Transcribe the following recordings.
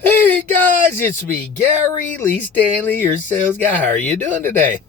Hey guys, it's me, Gary Lee Stanley, your sales guy. How are you doing today?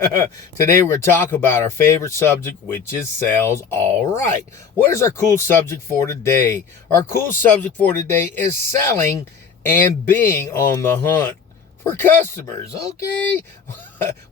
Today we're going to talk about our favorite subject, which is sales. All right. What is our cool subject for today? Our cool subject for today is selling and being on the hunt for customers. Okay.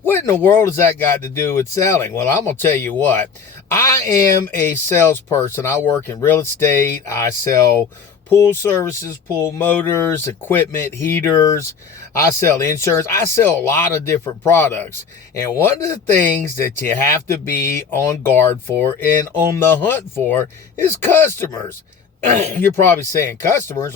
What in the world has that got to do with selling? Well, I'm going to tell you what. I am a salesperson. I work in real estate. I sell pool services, pool motors, equipment, heaters. I sell insurance. I sell a lot of different products. And one of the things that you have to be on guard for and on the hunt for is customers. You're probably saying, customers,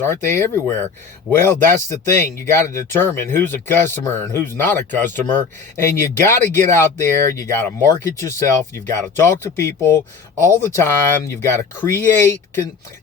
aren't they everywhere? Well, that's the thing. You got to determine who's a customer and who's not a customer. And you got to get out there. You got to market yourself. You've got to talk to people all the time. You've got to create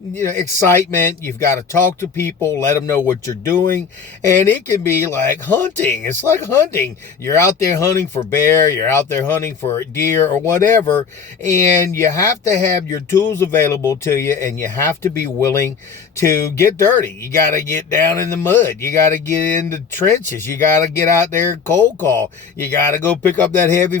excitement. You've got to talk to people, let them know what you're doing. And it can be like hunting. It's like hunting. You're out there hunting for bear. You're out there hunting for deer or whatever. And you have to have your tools available to you, and you have to be willing to get dirty. You got to get down in the mud. You got to get in the trenches. You got to get out there and cold call. You got to go pick up that heavy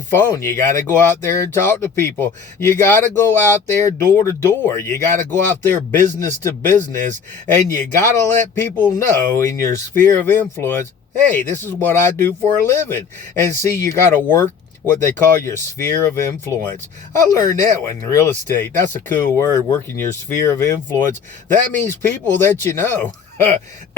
phone. You got to go out there and talk to people. You got to go out there door to door. You got to go out there business to business, and you got to let people know in your sphere of influence, hey, this is what I do for a living. And see, you got to work what they call your sphere of influence. I learned that one in real estate. That's a cool word, working your sphere of influence. That means people that you know.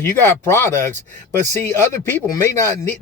You got products, but see, other people may not need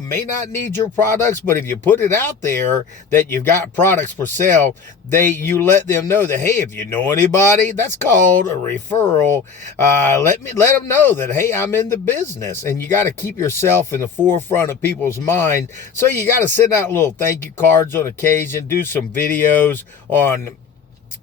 may not need your products, but if you put it out there that you've got products for sale, you let them know that, hey, if you know anybody, that's called a referral. Let them know that, hey, I'm in the business. And you got to keep yourself in the forefront of people's mind. So you got to send out little thank you cards on occasion, do some videos on,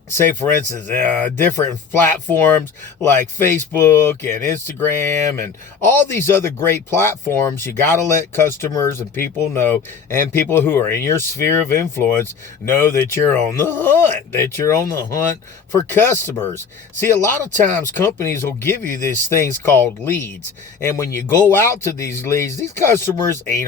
say, for instance, different platforms like Facebook and Instagram and all these other great platforms. You got to let customers and people know, and people who are in your sphere of influence know that you're on the hunt for customers. See, a lot of times companies will give you these things called leads. And when you go out to these leads, these customers ain't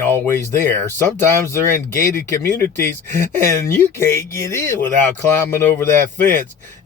always there. Sometimes they're in gated communities and you can't get in without climbing over that fence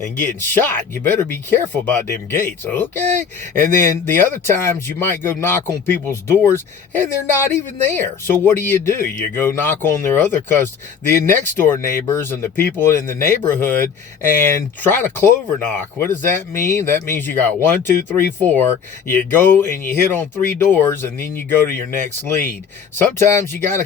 and getting shot. You better be careful about them gates, okay? And then the other times you might go knock on people's doors and they're not even there. So what do? You go knock on the next door neighbors and the people in the neighborhood and try to clover knock. What does that mean? That means you got 1, 2, 3, 4. You go and you hit on 3 doors and then you go to your next lead. Sometimes you got to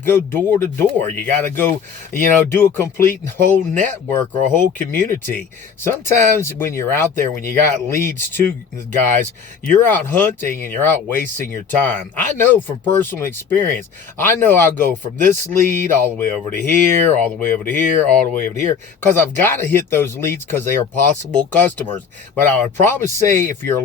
go door to door. You got to go, do a complete whole network or a whole community. Sometimes when you're out there, when you got leads too, guys, you're out hunting and you're out wasting your time. I know from personal experience. I know I'll go from this lead all the way over to here, all the way over to here, all the way over to here, because I've got to hit those leads because they are possible customers. But I would probably say if you're a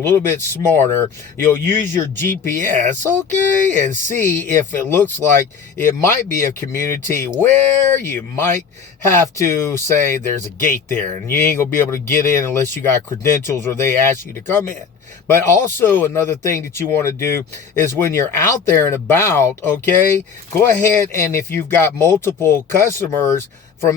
little bit smarter, you'll use your GPS, okay, and see if it looks like it might be a community where you might have to say there's a gate there and you ain't gonna be able to get in unless you got credentials or they ask you to come in. But also another thing that you want to do is when you're out there and about, okay, go ahead, and if you've got multiple customers from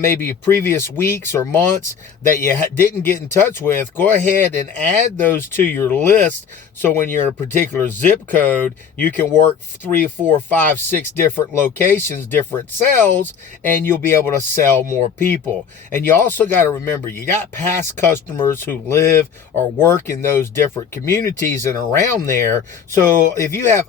maybe previous weeks or months that you didn't get in touch with, go ahead and add those to your list. So when you're in a particular zip code, you can work 3, 4, 5, 6 different locations, different cells, and you'll be able to sell more people. And you also got to remember, you got past customers who live or work in those different communities and around there. So if you have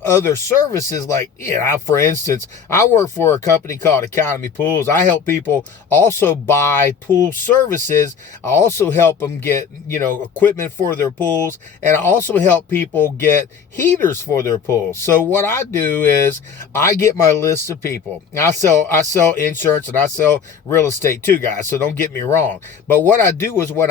other services, like, for instance, I work for a company called Economy Pools. I help people also buy pool services. I also help them get, equipment for their pools. And I also help people get heaters for their pools. So what I do is I get my list of people. I sell insurance and I sell real estate too, guys. So don't get me wrong. But what I do is when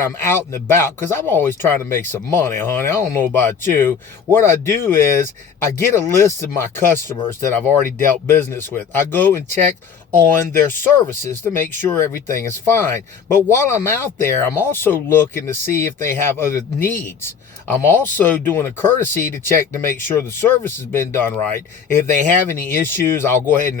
I'm out and about, because I'm always trying to make some money, honey. I don't know about you. What I do is I get a list of my customers that I've already dealt business with. I go and check on their services to make sure everything is fine. But while I'm out there, I'm also looking to see if they have other needs. I'm also doing a courtesy to check to make sure the service has been done right. If they have any issues, I'll go ahead and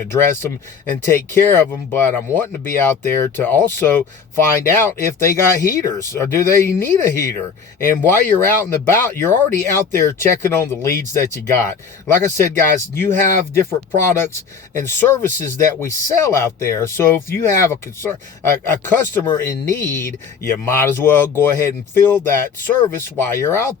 address them and take care of them. But I'm wanting to be out there to also find out if they got heaters or do they need a heater. And while you're out and about, you're already out there checking on the leads that you got. Like I said, guys, you have different products and services that we sell out there. So if you have a customer in need, you might as well go ahead and fill that service while you're out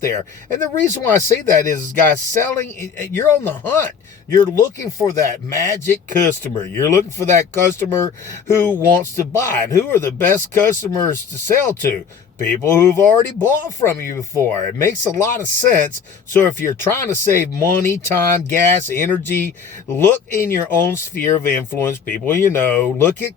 there. And the reason why I say that is, guys, selling, you're on the hunt. You're looking for that magic customer. You're looking for that customer who wants to buy. And who are the best customers to sell to? People who've already bought from you before. It makes a lot of sense. So if you're trying to save money, time, gas, energy, look in your own sphere of influence, people you know, look at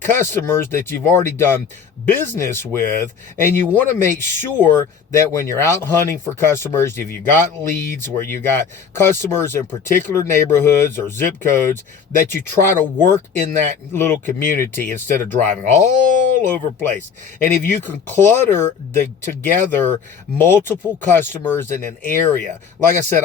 customers that you've already done business with, and you want to make sure that when you're out hunting for customers, if you got leads where you got customers in particular neighborhoods or zip codes, that you try to work in that little community instead of driving all over the place. And if you can clutter together multiple customers in an area, like I said,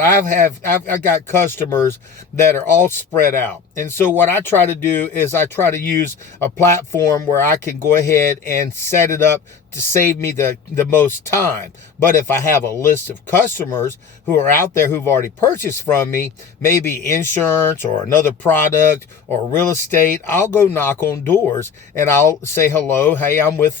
I've got customers that are all spread out. And so what I try to do is I try to use a platform where I can go ahead and set it up to save me the most time. But if I have a list of customers who are out there who've already purchased from me, maybe insurance or another product or real estate, I'll go knock on doors and I'll say hello. Hey, I'm with,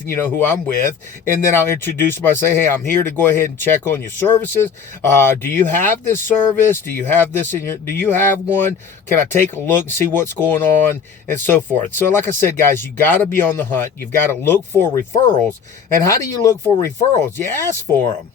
who I'm with. And then I'll introduce myself, say, hey, I'm here to go ahead and check on your services. Do you have this service? Do you have this do you have one? Can I take a look and see what's going on and so forth? So like I said, guys, you got to be on the hunt. You've got to look for referrals. And how do you look for referrals? You ask for them.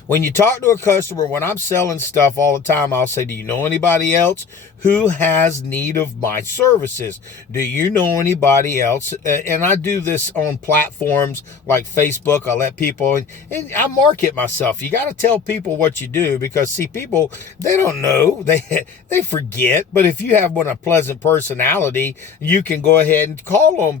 When you talk to a customer, when I'm selling stuff all the time, I'll say, do you know anybody else who has need of my services? Do you know anybody else? And I do this on platforms like Facebook. I let people, and I market myself. You got to tell people what you do because, see, people, they don't know. They forget. But if you have a pleasant personality, you can go ahead and call on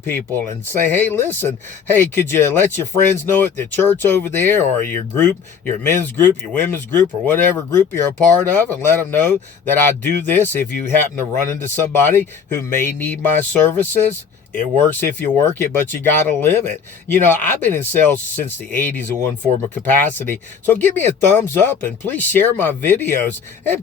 people and say, hey, listen, hey, could you let your friends know at the church over there or your group, your men's group, your women's group, or whatever group you're a part of, and let them know that I do this. If you happen to run into somebody who may need my services, it works if you work it, but you got to live it. I've been in sales since the 80s in one form of capacity. So give me a thumbs up and please share my videos and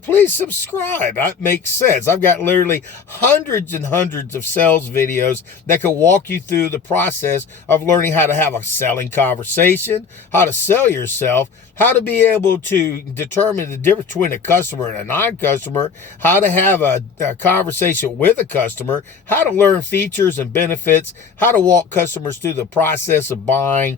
please subscribe. That makes sense. I've got literally hundreds and hundreds of sales videos that can walk you through the process of learning how to have a selling conversation, how to sell yourself, how to be able to determine the difference between a customer and a non-customer, how to have a conversation with a customer, how to learn features and benefits, how to walk customers through the process of buying,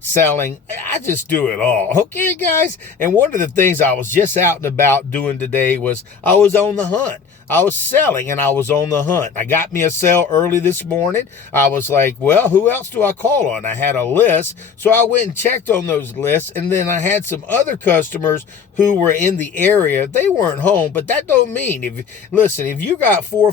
selling. I just do it all. Okay, guys? And one of the things I was just out and about doing today was I was on the hunt. I was selling and I was on the hunt. I got me a sale early this morning. I was like, well, who else do I call on? I had a list. So I went and checked on those lists. And then I had some other customers who were in the area. They weren't home, but that don't mean, if you got 4 or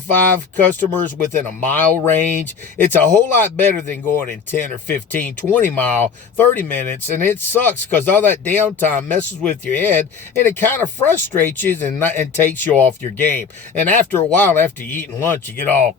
5 customers within a mile range, it's a whole lot better than going in 10 or 15, 20 mile, 30 minutes. And it sucks because all that downtime messes with your head and it kind of frustrates you and takes you off your game. And after a while, after you eating lunch, you get all,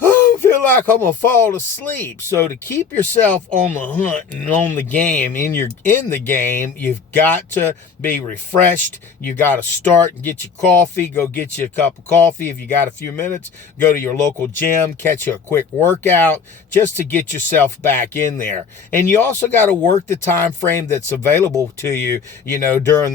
I feel like I'm gonna fall asleep. So to keep yourself on the hunt and on the game, in the game, you've got to be refreshed. You got to start and get your coffee. Go get you a cup of coffee. If you got a few minutes, go to your local gym, catch you a quick workout just to get yourself back in there. And you also got to work the time frame that's available to you, during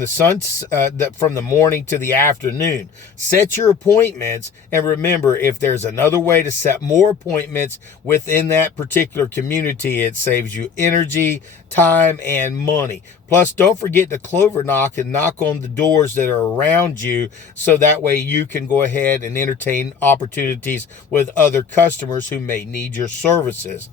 the from the morning to the afternoon. Set your appointments, and remember, if there's another way to set more appointments within that particular community. It saves you energy, time, and money. Plus, don't forget to clover knock and knock on the doors that are around you, so that way you can go ahead and entertain opportunities with other customers who may need your services.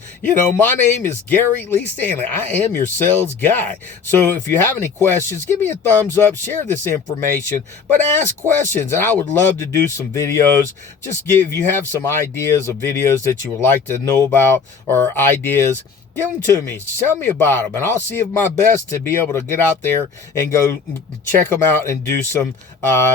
You know, my name is Gary Lee Stanley. I am your sales guy. So if you have any questions, give me a thumbs up, share this information, but ask questions, and I would love to do some videos. Just if you have some ideas of videos that you would like to know about, or ideas, give them to me. Tell me about them, and I'll see my best to be able to get out there and go check them out and do some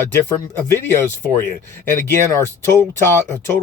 different videos for you. And again, our total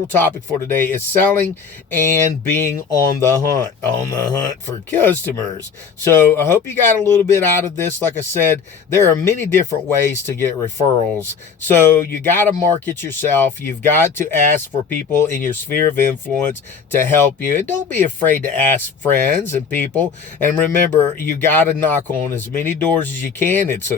topic for today is selling and being on the hunt for customers. So I hope you got a little bit out of this. Like I said, there are many different ways to get referrals. So you got to market yourself. You've got to ask for people in your sphere of influence to help you, and don't be afraid to ask friends and people. And remember, you got to knock on as many doors as you can. It's a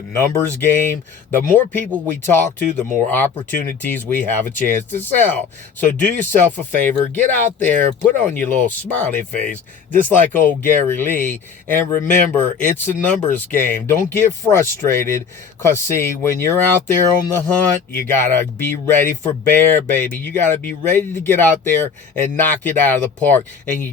numbers game. The more people we talk to, the more opportunities we have a chance to sell. So do yourself a favor, get out there, put on your little smiley face, just like old Gary Lee, and remember, it's a numbers game. Don't get frustrated, because see, when you're out there on the hunt, you got to be ready for bear, baby. You got to be ready to get out there and knock it out of the park. And you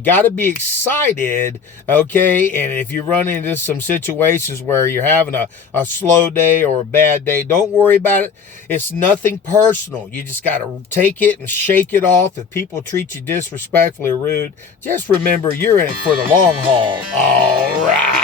got to be excited, okay? And if you run into some situations where you're having a slow day or a bad day, don't worry about it. It's nothing personal. You just got to take it and shake it off. If people treat you disrespectfully or rude, just remember, you're in it for the long haul. All right.